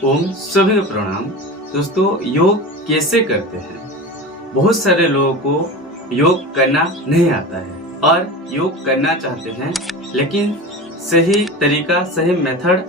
ओम सभी को प्रणाम। दोस्तों, योग कैसे करते हैं? बहुत सारे लोगों को योग करना नहीं आता है और योग करना चाहते हैं, लेकिन सही तरीका, सही मेथड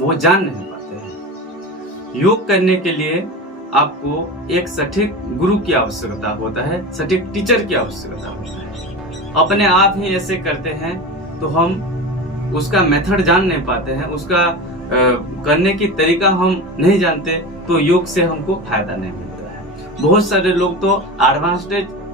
वो जान नहीं पाते हैं। योग करने के लिए आपको एक सटीक गुरु की आवश्यकता होता है, सटीक टीचर की आवश्यकता होता है। अपने आप ही ऐसे करते हैं तो हम उसका मेथड जान नहीं पाते हैं, उसका करने की तरीका हम नहीं जानते, तो योग से हमको फायदा नहीं मिलता है। बहुत सारे लोग तो एडवांस्ड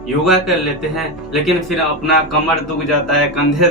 योगा कर लेते हैं, लेकिन फिर अपना कमर दुख जाता है, कंधे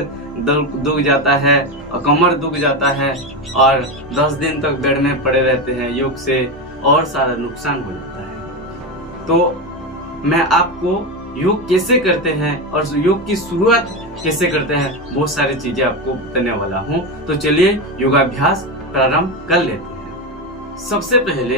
दुख जाता है और कमर दुख जाता है और 10 दिन तक बेड में पड़े रहते हैं। योग से और सारा नुकसान हो जाता है। तो मैं आपको योग कैसे करते हैं और योग की शुरुआत कैसे करते हैं, बहुत सारी चीजें आपको बताने वाला हूँ। तो चलिए योगाभ्यास प्रारंभ कर लेते हैं। सबसे पहले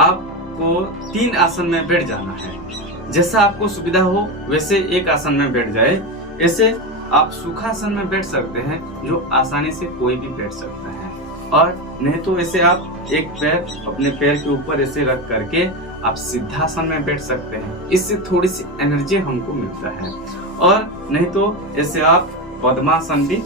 आपको 3 आसन में बैठ जाना है। जैसा आपको सुविधा हो वैसे एक आसन में बैठ जाए। ऐसे आप सुखासन में बैठ सकते हैं, जो आसानी से कोई भी बैठ सकता है, और नहीं तो ऐसे आप एक पैर अपने पैर के ऊपर ऐसे रख करके आप सिद्धासन में बैठ सकते हैं। इससे थोड़ी सी एनर्जी हमको मिलता है। और नहीं तो ऐसे आप पद्मासन भी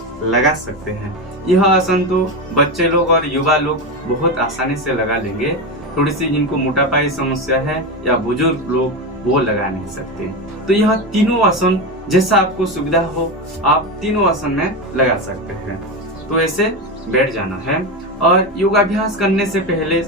लगा सकते हैं। यह आसन तो बच्चे लोग और युवा लोग बहुत आसानी से लगा लेंगे। थोड़ी सी जिनको मोटापाई समस्या है या बुजुर्ग लोग, वो लगा नहीं सकते। तो यह तीनों आसन जैसा आपको सुविधा हो, आप तीनों आसन में लगा सकते हैं। तो ऐसे बैठ जाना है। और योगाभ्यास करने से पहले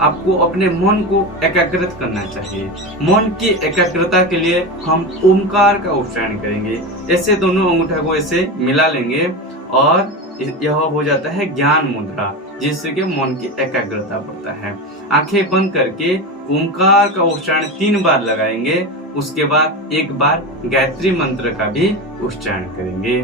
आपको अपने मन को एकाग्रत करना चाहिए। मन की एकाग्रता के लिए हम ओमकार का उच्चारण करेंगे। ऐसे दोनों अंगूठा को ऐसे मिला लेंगे और यह हो जाता है ज्ञान मुद्रा, जिससे कि मन की एकाग्रता बढ़ता है। आंखें बंद करके ओमकार का उच्चारण 3 बार लगाएंगे। उसके बाद एक बार गायत्री मंत्र का भी उच्चारण करेंगे।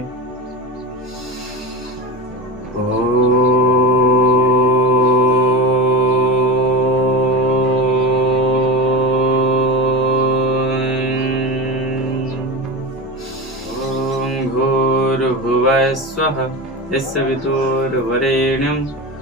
स्वः यस्य विदुर्वरेण्यं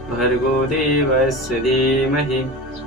भर्गो देवस्य धीमहि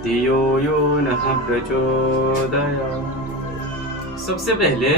धियो यो नः प्रचोदयात्। सबसे पहले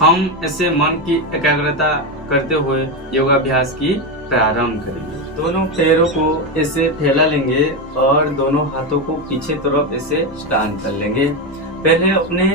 हम ऐसे मन की एकाग्रता करते हुए योगाभ्यास की प्रारंभ करेंगे। दोनों पैरों को ऐसे फैला लेंगे और दोनों हाथों को पीछे तरफ ऐसे स्टैंड कर लेंगे। पहले अपने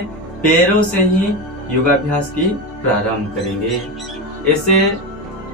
पैरों से ही योगाभ्यास की प्रारंभ करेंगे। ऐसे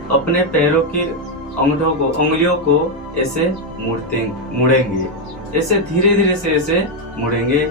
अपने पैरों की उंगलियों को ऐसे मुड़ेंगे। ऐसे धीरे धीरे से ऐसे मुड़ेंगे।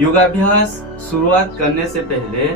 योगाभ्यास शुरुआत करने से पहले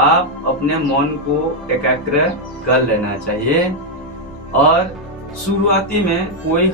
आप अपने मन को एकाग्र कर लेना चाहिए और शुरुआती में कोई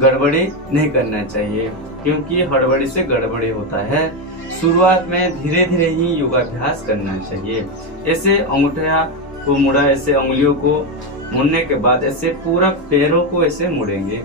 गड़बड़ी नहीं करना चाहिए, क्योंकि हड़बड़ी से गड़बड़ी होता है। शुरुआत में धीरे धीरे ही योगाभ्यास करना चाहिए। ऐसे अंगूठा को मुड़ा, ऐसे उंगलियों को मुड़ने के बाद ऐसे पूरा पैरों को ऐसे मुड़ेंगे।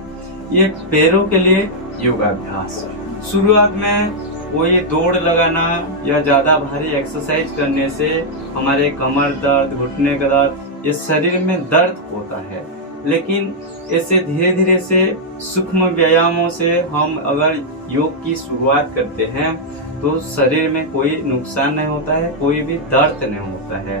ये पैरों के लिए योगाभ्यास। शुरुआत में कोई दौड़ लगाना या ज्यादा भारी एक्सरसाइज करने से हमारे कमर दर्द, घुटने का दर्द, ये शरीर में दर्द होता है। लेकिन ऐसे धीरे धीरे से सूक्ष्म व्यायामों से हम अगर योग की शुरुआत करते हैं तो शरीर में कोई नुकसान नहीं होता है, कोई भी दर्द नहीं होता है।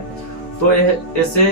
तो ऐसे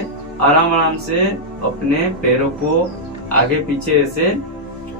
आराम से अपने पैरों को आगे पीछे ऐसे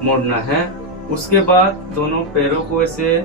मोड़ना है। उसके बाद दोनों पैरों को ऐसे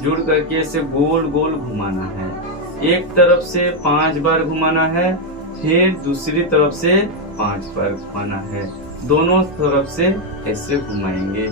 जुड़ करके ऐसे गोल गोल घुमाना है। एक तरफ से 5 बार घुमाना है, फिर दूसरी तरफ से 5 बार घुमाना है। दोनों तरफ से ऐसे घुमाएंगे।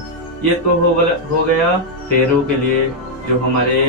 ये तो हो गया पैरों के लिए। जो हमारे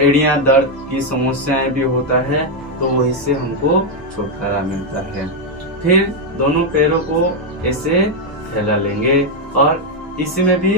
एड़ियां दर्द की समस्याएं भी होता है, तो वही से हमको छुटकारा मिलता है। फिर दोनों पैरों को ऐसे फैला लेंगे और इसमें भी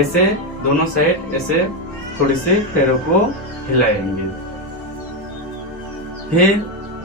ऐसे दोनों साइड ऐसे थोड़ी से पैरों को हिलाएंगे। फिर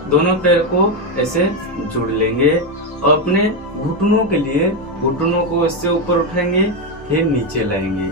दोनों पैर को ऐसे जोड़ लेंगे और अपने घुटनों के लिए घुटनों को इससे ऊपर उठाएंगे, फिर नीचे लाएंगे।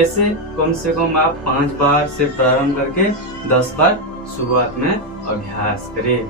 ऐसे कम से कम आप 5 बार से प्रारंभ करके 10 बार शुरुआत में अभ्यास करें।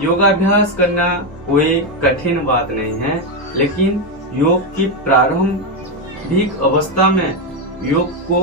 योगाभ्यास करना कोई कठिन बात नहीं है, लेकिन योग की प्रारंभ प्रारंभिक अवस्था में योग को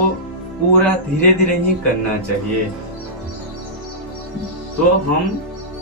पूरा धीरे धीरे ही करना चाहिए, तो हम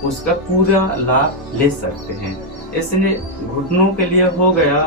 उसका पूरा लाभ ले सकते हैं। इसलिए घुटनों के लिए हो गया।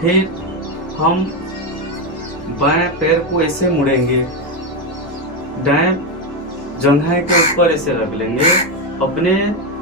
फिर हम बाएं पैर को ऐसे मुड़ेंगे, दाएं जंघे के ऊपर ऐसे रख लेंगे, अपने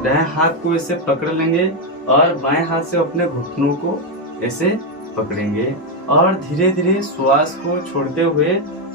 दाएं हाथ को ऐसे पकड़ लेंगे और बाएं हाथ से अपने घुटनों को ऐसे पकड़ेंगे और धीरे धीरे श्वास को छोड़ते हुए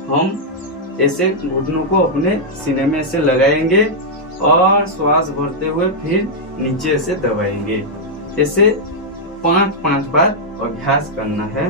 हम ऐसे घुटनों को अपने सीने में ऐसे लगाएंगे और श्वास भरते हुए फिर नीचे से दबाएंगे। ऐसे 5-5 बार अभ्यास करना है।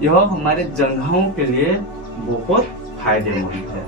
यह हमारे जंघों के लिए बहुत फायदेमंद है।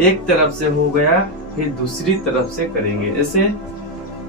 एक तरफ से हो गया, फिर दूसरी तरफ से करेंगे। ऐसे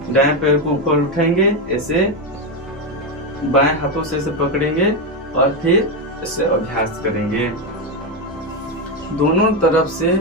दाएं पैर को ऊपर उठाएंगे, ऐसे बाएं हाथों से ऐसे पकड़ेंगे और फिर ऐसे अभ्यास करेंगे। दोनों तरफ से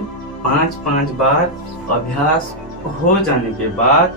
5-5 बार अभ्यास हो जाने के बाद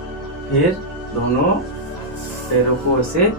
फिर दोनों पैरों को ऐसे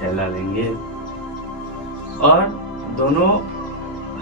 फैला लेंगे और दोनों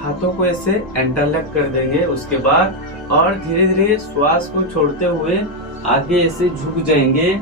हाथों को ऐसे इंटरलॉक कर देंगे। उसके बाद और धीरे धीरे श्वास को छोड़ते हुए आगे ऐसे झुक जाएंगे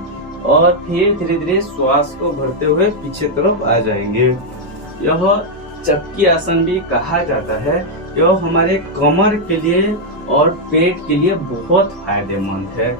और फिर धीरे धीरे श्वास को भरते हुए पीछे तरफ आ जाएंगे। यह चक्की आसन भी कहा जाता है। यह हमारे कमर के लिए और पेट के लिए बहुत फायदेमंद है।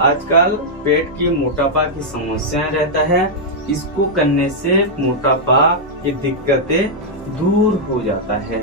आजकल पेट की मोटापा की समस्या रहता है, इसको करने से मोटापा की दिक्कतें दूर हो जाता है।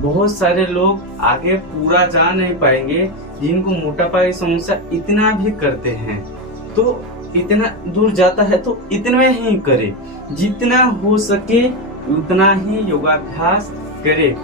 बहुत सारे लोग आगे पूरा जा नहीं पाएंगे जिनको मोटापा की समस्या इतना भी करते हैं, तो इतना दूर जाता है तो इतना ही करे, जितना हो सके उतना ही योगाभ्यास करे।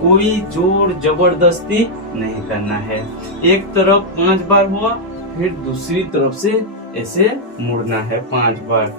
कोई जोर जबरदस्ती नहीं करना है। एक तरफ 5 बार हुआ, फिर दूसरी तरफ से ऐसे मुड़ना है 5 बार।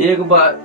1 बार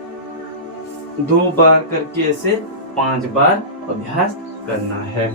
2 बार करके ऐसे 5 बार अभ्यास करना है।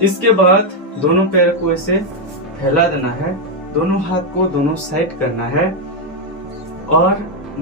इसके बाद दोनों पैर को ऐसे फैला देना है, दोनों हाथ को दोनों साइड करना है और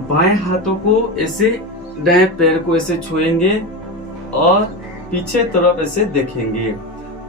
बाएं हाथों को ऐसे दाएं पैर को ऐसे छुएंगे और पीछे तरफ ऐसे देखेंगे।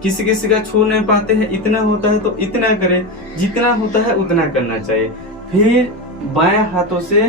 किसी किसी का छू नहीं पाते हैं, इतना होता है तो इतना करें, जितना होता है उतना करना चाहिए। फिर बाएं हाथों से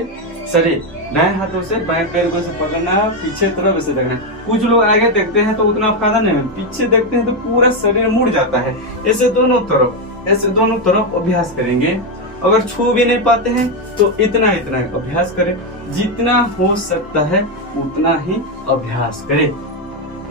दाएं हाथों से बाएं पैर को ऐसे पकड़ना, पीछे तरफ ऐसे देखना। कुछ लोग आगे देखते हैं तो उतना फायदा नहीं है, पीछे देखते हैं तो पूरा शरीर मुड़ जाता है। ऐसे दोनों तरफ अभ्यास करेंगे। अगर छू भी नहीं पाते हैं तो इतना अभ्यास करें, जितना हो सकता है उतना ही अभ्यास करें।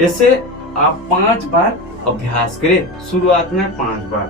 ऐसे आप 5 बार अभ्यास करें, शुरुआत में 5 बार।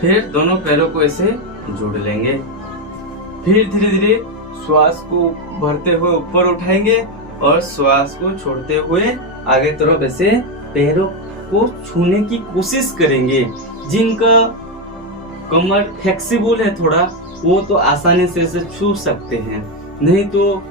फिर दोनों पैरों को ऐसे जोड़ लेंगे। फिर धीरे धीरे श्वास को भरते हुए ऊपर उठाएंगे और श्वास को छोड़ते हुए आगे तरफ ऐसे पैरों को छूने की कोशिश करेंगे। जिनका कमर फ्लेक्सिबल है थोड़ा, वो तो आसानी से इसे छू सकते हैं, नहीं तो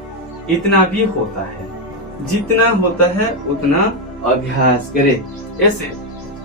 इतना भी होता है। जितना होता है उतना अभ्यास करें। ऐसे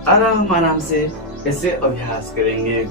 आराम से ऐसे अभ्यास करेंगे।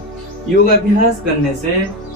योग अभ्यास करने से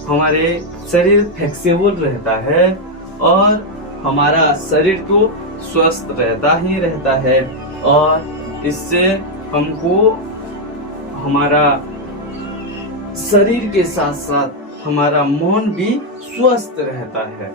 हमारे शरीर फ्लेक्सिबल रहता है और हमारा शरीर तो स्वस्थ रहता है और इससे हमको हमारा शरीर के साथ साथ हमारा मन भी स्वस्थ रहता है।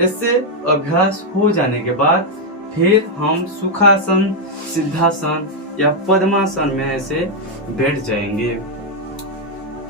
इससे अभ्यास हो जाने के बाद फिर हम सुखासन, सिद्धासन या पद्मासन में ऐसे बैठ जाएंगे।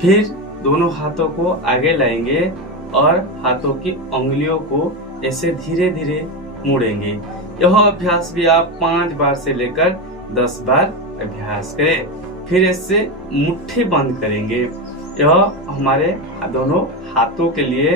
फिर दोनों हाथों को आगे लाएंगे और हाथों की उंगलियों को ऐसे धीरे धीरे मोड़ेंगे। यह अभ्यास भी आप 5 बार से लेकर 10 बार अभ्यास करें। फिर इससे मुट्ठी बंद करेंगे। यह हमारे दोनों हाथों के लिए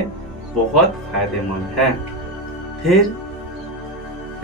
बहुत फायदेमंद है। फिर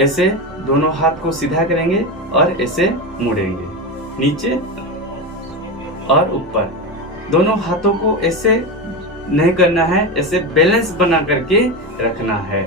ऐसे दोनों हाथ को सीधा करेंगे और ऐसे मुड़ेंगे नीचे और ऊपर। दोनों हाथों को ऐसे नहीं करना है, ऐसे बैलेंस बना करके रखना है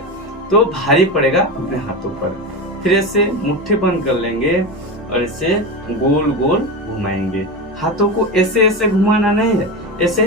तो भारी पड़ेगा अपने हाथों पर। फिर ऐसे मुट्ठी बंद कर लेंगे और ऐसे गोल गोल घुमाएंगे। हाथों को ऐसे घुमाना नहीं है, ऐसे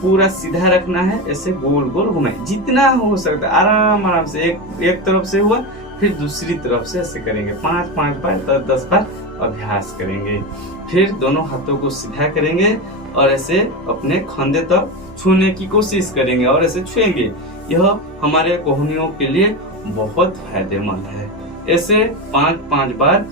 पूरा सीधा रखना है, ऐसे गोल गोल घुमाए। जितना हो सकता है आराम से एक तरफ से हुआ फिर दूसरी तरफ से ऐसे करेंगे 5-5 बार 10-10 बार अभ्यास करेंगे। फिर दोनों हाथों को सीधा करेंगे और ऐसे अपने कंधे तक छूने की कोशिश करेंगे और ऐसे छुएंगे। यह हमारे कोहनियों के लिए बहुत फायदेमंद है। ऐसे 5-5 बार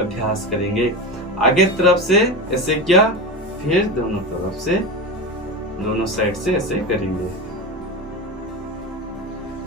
अभ्यास करेंगे। आगे तरफ से ऐसे किया, फिर दोनों तरफ से दोनों साइड से ऐसे करेंगे।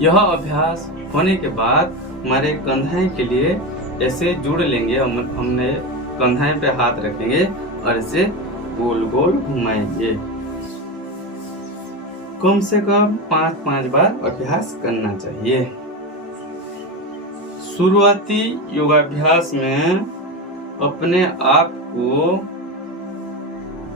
यह अभ्यास होने के बाद हमारे कंधे के लिए ऐसे जुड़ लेंगे। हमने कंधे पे हाथ रखेंगे और ऐसे गोल गोल घुमाएंगे। कम से कम 5-5 बार अभ्यास करना चाहिए। शुरुआती योगाभ्यास में अपने आप को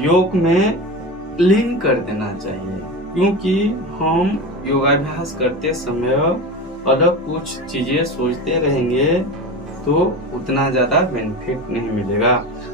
योग में लीन कर देना चाहिए, क्योंकि हम योगाभ्यास करते समय अलग कुछ चीजें सोचते रहेंगे तो उतना ज्यादा बेनिफिट नहीं मिलेगा।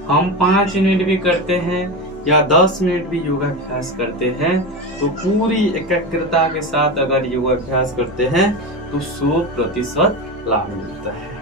हम 5 मिनट भी करते हैं या 10 मिनट भी योगाभ्यास करते हैं तो पूरी एकाग्रता के साथ अगर योगाभ्यास करते हैं तो 100% लाभ मिलता है।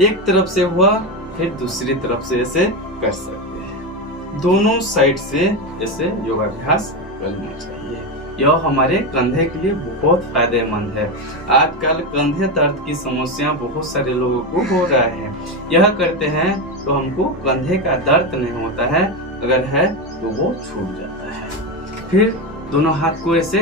एक तरफ से हुआ, फिर दूसरी तरफ से ऐसे कर सकते हैं। दोनों साइड से ऐसे योगाभ्यास करना चाहिए। यह हमारे कंधे के लिए बहुत फायदेमंद है। आजकल कंधे दर्द की समस्या बहुत सारे लोगों को हो रहा है। यह करते हैं तो हमको कंधे का दर्द नहीं होता है, अगर है तो वो छूट जाता है। फिर दोनों हाथ को ऐसे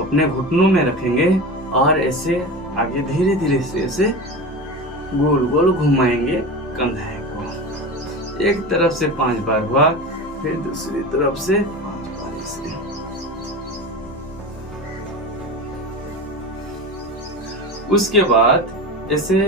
अपने घुटनों में रखेंगे और ऐसे आगे धीरे धीरे से ऐसे गोल गोल घुमाएंगे कंधे को। एक तरफ से 5 बार हुआ, फिर दूसरी तरफ से 5 बार ऐसे। उसके बाद ऐसे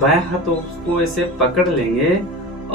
बाएं हाथों को ऐसे पकड़ लेंगे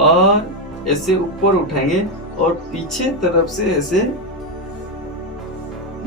और ऐसे ऊपर उठाएंगे और पीछे तरफ से ऐसे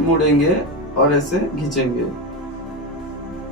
मुड़ेंगे और ऐसे खींचेंगे।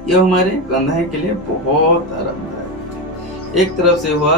यह हमारे कंधे के लिए बहुत आरामदायक है। एक तरफ से हुआ,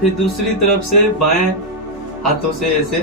फिर दूसरी तरफ से बाएं हाथों से ऐसे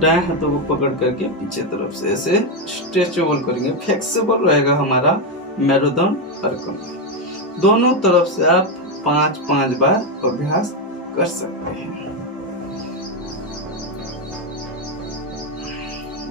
दाएं हाथों को पकड़ करके पीछे तरफ से ऐसे स्ट्रेचेबल करेंगे। फ्लेक्सिबल रहेगा हमारा मेरुदंड और कमर। दोनों तरफ से आप 5-5 बार अभ्यास कर सकते हैं।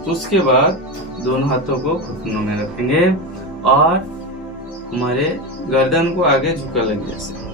उसके बाद दोनों हाथों को घुटनों में रखेंगे और हमारे गर्दन को आगे झुका लेंगे। ऐसे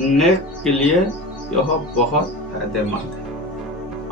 नेक के लिए यह बहुत फायदेमंद है।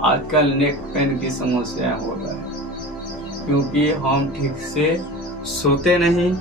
आजकल नेक पेन की समस्या हो रहा है, क्योंकि हम ठीक से सोते नहीं,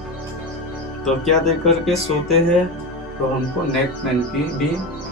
तो क्या देख करके सोते हैं तो हमको नेक पेन की भी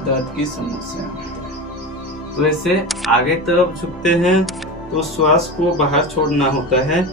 दर्द की समस्या होती है। तो ऐसे आगे तरफ झुकते हैं तो श्वास को बाहर छोड़ना होता है,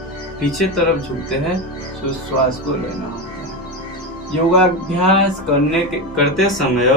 पीछे तरफ झुकते हैं तो श्वास को लेना होता है। योगाभ्यास करते समय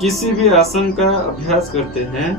किसी भी आसन का अभ्यास करते हैं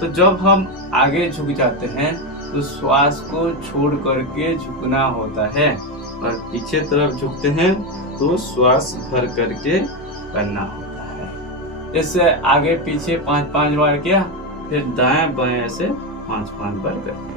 तो जब हम आगे झुक जाते हैं तो श्वास को छोड़ करके झुकना होता है, और पीछे तरफ झुकते हैं तो श्वास भर करके करना होता है। इससे आगे पीछे 5-5 बार किया, फिर दाएं बाएं ऐसे 5-5 बार करते।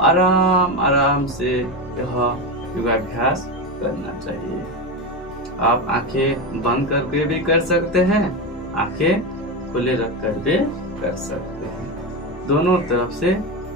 आराम आराम से यह योगाभ्यास करना चाहिए। आप आंखें बंद करके भी कर सकते हैं, आंखें खुले रख कर भी कर सकते हैं। दोनों तरफ से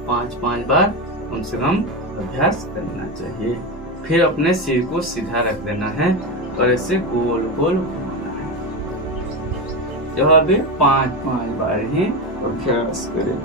5-5 बार कम से कम अभ्यास करना चाहिए। फिर अपने सिर को सीधा रख देना है और ऐसे गोल गोल घुमाना है। यह भी 5-5 बार ही अभ्यास करें।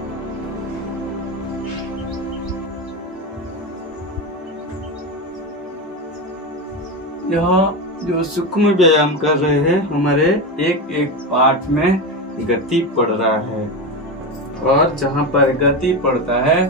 यह जो सूक्ष्म व्यायाम कर रहे हैं, हमारे एक एक पार्ट में गति पड़ रहा है, और जहाँ पर गति पड़ता है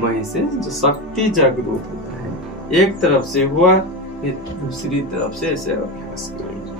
वहीं से जो शक्ति जागृत होता है। एक तरफ से हुआ, फिर दूसरी तरफ से ऐसे अभ्यास करेंगे।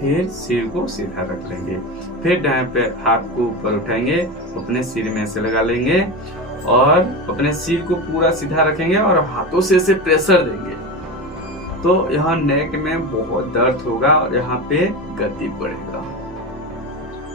फिर सिर को सीधा रख लेंगे, फिर दाएं पैर हाथ को ऊपर उठाएंगे, अपने सिर में ऐसे लगा लेंगे और अपने सिर को पूरा सीधा रखेंगे और हाथों से ऐसे प्रेशर देंगे। तो यहाँ नेक में बहुत दर्द होगा और यहाँ पे गति बढ़ेगा।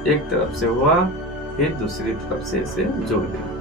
एक तरफ से हुआ, फिर दूसरी तरफ से इसे जोड़ देंगे।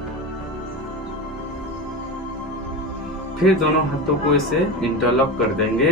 फिर दोनों हाथों को ऐसे इंटरलॉक कर देंगे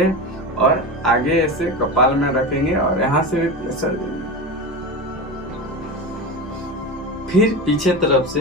और आगे ऐसे कपाल में रखेंगे और यहाँ से भी प्रेशर देंगे। फिर पीछे तरफ से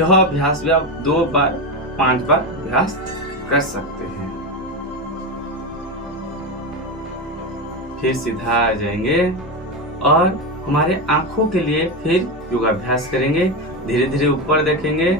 यह अभ्यास भी आप 2 बार 5 बार अभ्यास कर सकते हैं। फिर सीधा आ जाएंगे और हमारे आंखों के लिए फिर योगाभ्यास करेंगे। धीरे धीरे ऊपर देखेंगे,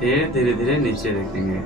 फिर धीरे धीरे नीचे देखेंगे।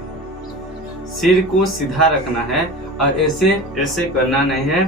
सिर को सीधा रखना है और ऐसे करना नहीं है,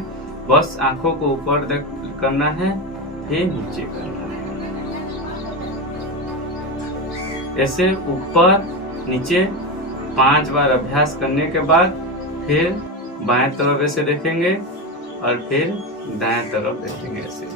बस आंखों को ऊपर करना है, फिर नीचे करना है। ऐसे ऊपर नीचे 5 बार अभ्यास करने के बाद फिर बाएं तरफ ऐसे देखेंगे और फिर दाएं तरफ देखेंगे ऐसे।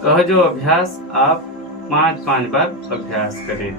तो जो अभ्यास आप 5-5 बार अभ्यास करें,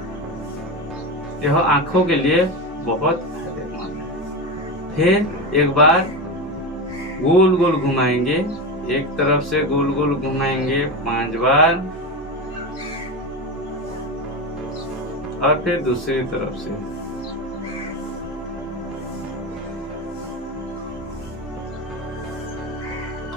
यह आंखों के लिए बहुत फायदेमंद है। फिर एक बार गोल गोल घुमाएंगे, एक तरफ से गोल गोल घुमाएंगे 5 बार और फिर दूसरी तरफ से।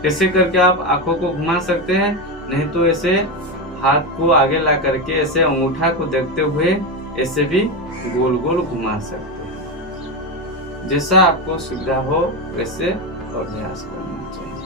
ऐसे करके आप आंखों को घुमा सकते हैं, नहीं तो ऐसे हाथ को आगे ला करके ऐसे अंगूठा को देखते हुए ऐसे भी गोल गोल घुमा सकते हैं। जैसा आपको सुविधा हो वैसे अभ्यास करना चाहिए।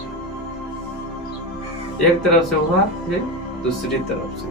एक तरफ से हुआ, फिर दूसरी तरफ से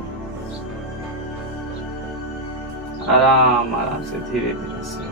आराम आराम से धीरे धीरे से।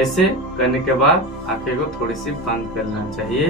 ऐसे करने के बाद आंखें को थोड़ी सी बंद करना चाहिए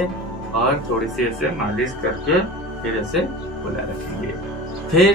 और थोड़ी सी ऐसे मालिश करके फिर ऐसे खुला रखेंगे। फिर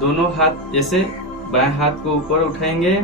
दोनों हाथ ऐसे बाएं हाथ को ऊपर उठाएंगे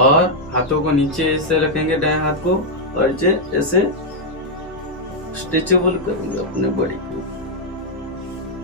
और हाथों को नीचे ऐसे रखेंगे, दाएं हाथ को, और ऐसे स्ट्रेचेबल करेंगे अपने बॉडी को।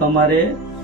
हमारे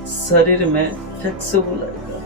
शरीर में फ्लेक्सिबल आएगा।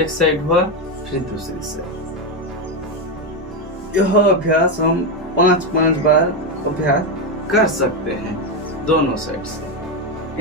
एक साइड हुआ, फिर दूसरी साइड। यह अभ्यास हम 5-5 बार अभ्यास कर सकते हैं दोनों साइड से।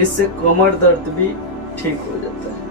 इससे कमर दर्द भी ठीक हो जाता है।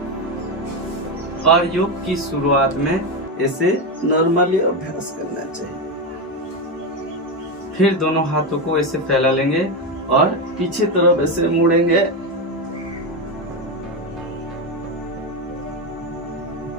और योग की शुरुआत में ऐसे नॉर्मली अभ्यास करना चाहिए। फिर दोनों हाथों को ऐसे फैला लेंगे और पीछे तरफ ऐसे मुड़ेंगे।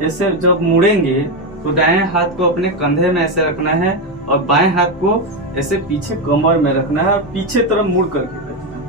ऐसे जब मुड़ेंगे तो दाएं हाथ को अपने कंधे में ऐसे रखना है और बाएं हाथ को ऐसे पीछे कमर में रखना है और पीछे तरफ मुड़ करके रखना है।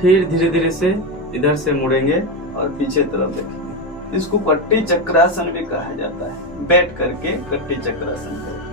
फिर धीरे धीरे से इधर से मुड़ेंगे और पीछे तरफ देखेंगे। इसको कट्टी चक्रासन भी कहा जाता है। बैठ करके कट्टी चक्रासन करेंगे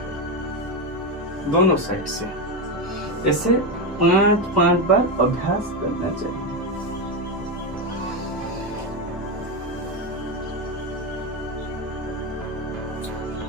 दोनों साइड से। ऐसे 5-5 बार अभ्यास करना चाहिए।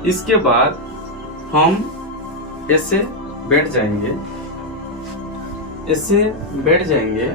इसके बाद हम ऐसे बैठ जाएंगे, ऐसे बैठ जाएंगे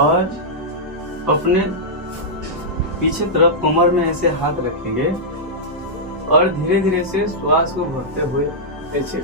और अपने पीछे तरफ कमर में ऐसे हाथ रखेंगे और धीरे धीरे से श्वास को भरते हुए ऐसे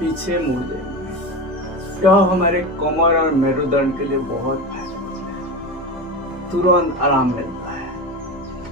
पीछे मुड़ जाएंगे। यह हमारे कमर और मेरुदंड के लिए बहुत फायदेमंद है। तुरंत आराम मिलता है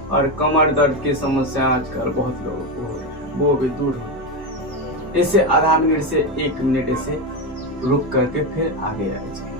और कमर दर्द की समस्या आजकल बहुत लोगों को हो रही है, वो भी दूर हो जाता है। ऐसे आधा मिनट से 1 मिनट ऐसे रुक करके फिर आगे आ जाएंगे।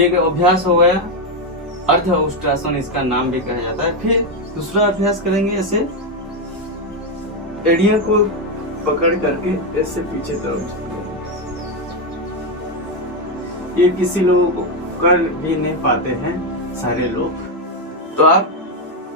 ये अभ्यास हो गया अर्ध उष्ट्रासन, इसका नाम भी कहा जाता है। फिर दूसरा अभ्यास करेंगे, ऐसे एड़ियों को पकड़ करके ऐसे पीछे तरफ। ये किसी लोगों को कर भी नहीं पाते हैं सारे लोग, तो आप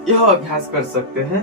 यह अभ्यास कर सकते हैं।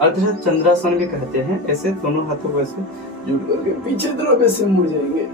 अर्ध चंद्रासन भी कहते हैं। ऐसे दोनों हाथों को ऐसे जुड़ करके पीछे तरफ ऐसे मुड़ जाएंगे।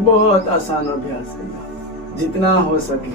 बहुत आसान अभ्यास है। जितना हो सके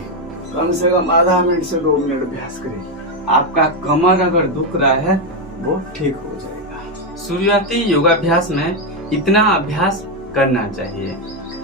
कम से कम आधा मिनट से 2 मिनट अभ्यास करें। आपका कमर अगर दुख रहा है वो ठीक हो जाएगा। शुरुआती योगाभ्यास में इतना अभ्यास करना चाहिए।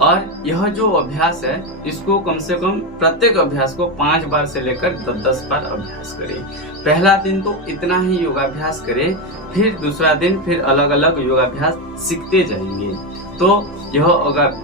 और यह जो अभ्यास है इसको कम से कम प्रत्येक अभ्यास को 5 बार से लेकर 10 बार अभ्यास करें। पहला दिन तो इतना ही योगाभ्यास करें, फिर दूसरा दिन फिर अलग अलग योगाभ्यास सीखते जाएंगे। तो यह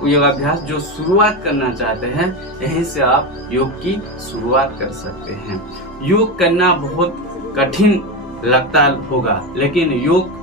योगाभ्यास जो शुरुआत करना चाहते हैं यहीं से आप योग की शुरुआत कर सकते हैं। योग करना बहुत कठिन लगता होगा, लेकिन योग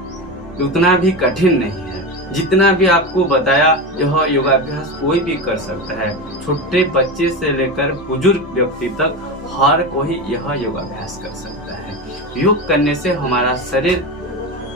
उतना भी कठिन नहीं है। जितना भी आपको बताया यह योगाभ्यास कोई भी कर सकता है, छोटे बच्चे से लेकर बुजुर्ग व्यक्ति तक हर कोई यह योगाभ्यास कर सकता है। योग करने से हमारा शरीर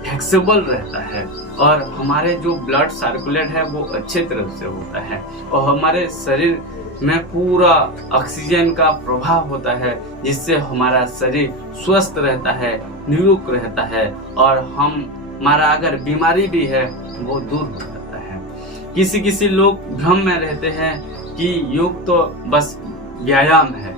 फ्लेक्सिबल रहता है और हमारे जो ब्लड सर्कुलेट है वो अच्छे तरह से होता है और हमारे शरीर में पूरा ऑक्सीजन का प्रभाव होता है, जिससे हमारा शरीर स्वस्थ रहता है, निरोग रहता है और हमारा अगर बीमारी भी है वो दूर हो जाता है। किसी लोग भ्रम में रहते हैं कि योग तो बस व्यायाम है,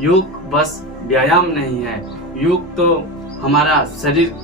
योग बस व्यायाम नहीं है, योग तो हमारा शरीर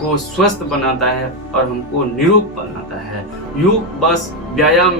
को स्वस्थ बनाता है और हमको निरोग बनाता है। योग बस व्यायाम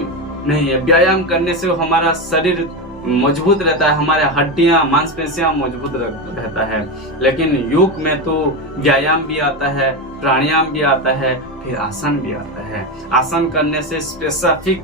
नहीं है, व्यायाम करने से हमारा शरीर मजबूत रहता है, हमारे हड्डियां मांसपेशियां मजबूत रहता है। लेकिन योग में तो व्यायाम भी आता है, प्राणायाम भी आता है, फिर आसन भी आता है। आसन करने से स्पेसिफिक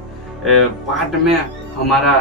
पार्ट में हमारा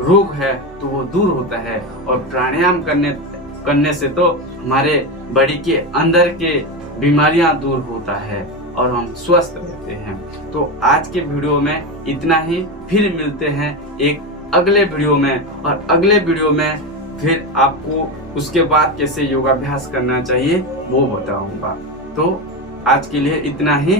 रोग है तो वो दूर होता है और प्राणायाम करने से तो हमारे बॉडी के अंदर के बीमारियां दूर होता है और हम स्वस्थ रहते हैं। तो आज के वीडियो में इतना ही, फिर मिलते हैं एक अगले वीडियो में और अगले वीडियो में फिर आपको उसके बाद कैसे योगाभ्यास करना चाहिए वो बताऊंगा। तो आज के लिए इतना ही।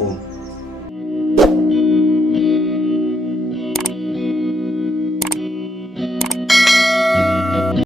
ओम।